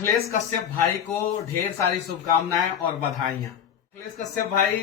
अखिलेश कश्यप भाई को ढेर सारी शुभकामनाएं और बधाइयां। अखिलेश कश्यप भाई,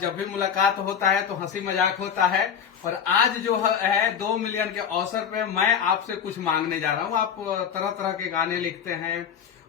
जब भी मुलाकात होता है तो हंसी मजाक होता है, और आज जो है 2 मिलियन के अवसर पे मैं आपसे कुछ मांगने जा रहा हूं। आप तरह तरह के गाने लिखते हैं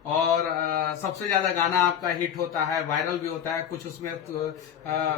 और सबसे ज्यादा गाना आपका हिट होता है, वायरल भी होता है, कुछ उसमें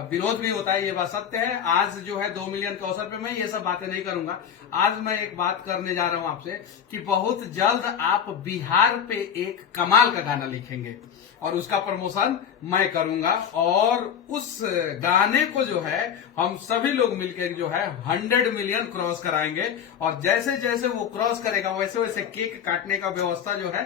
विरोध भी होता है, ये बात सत्य है। आज जो है 2 मिलियन के अवसर पे मैं ये सब बातें नहीं करूंगा। आज मैं एक बात करने जा रहा हूं आपसे कि बहुत जल्द आप बिहार पे एक कमाल का गाना लिखेंगे और उसका प्रमोशन मैं करूंगा, और उस गाने को जो है हम सभी लोग मिलकर जो है 100 मिलियन क्रॉस कराएंगे, और जैसे जैसे वो क्रॉस करेगा वैसे वैसे केक काटने का व्यवस्था जो है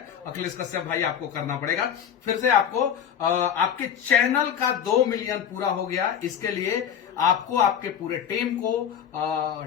अखिलेश कश्यप भाई आपको करना पड़ेगा। फिर से आपको आपके चैनल का 2 मिलियन पूरा हो गया, इसके लिए आपको, आपके पूरे टीम को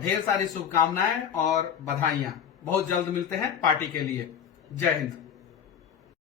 ढेर सारी शुभकामनाएं और बधाइयां। बहुत जल्द मिलते हैं पार्टी के लिए। जय हिंद।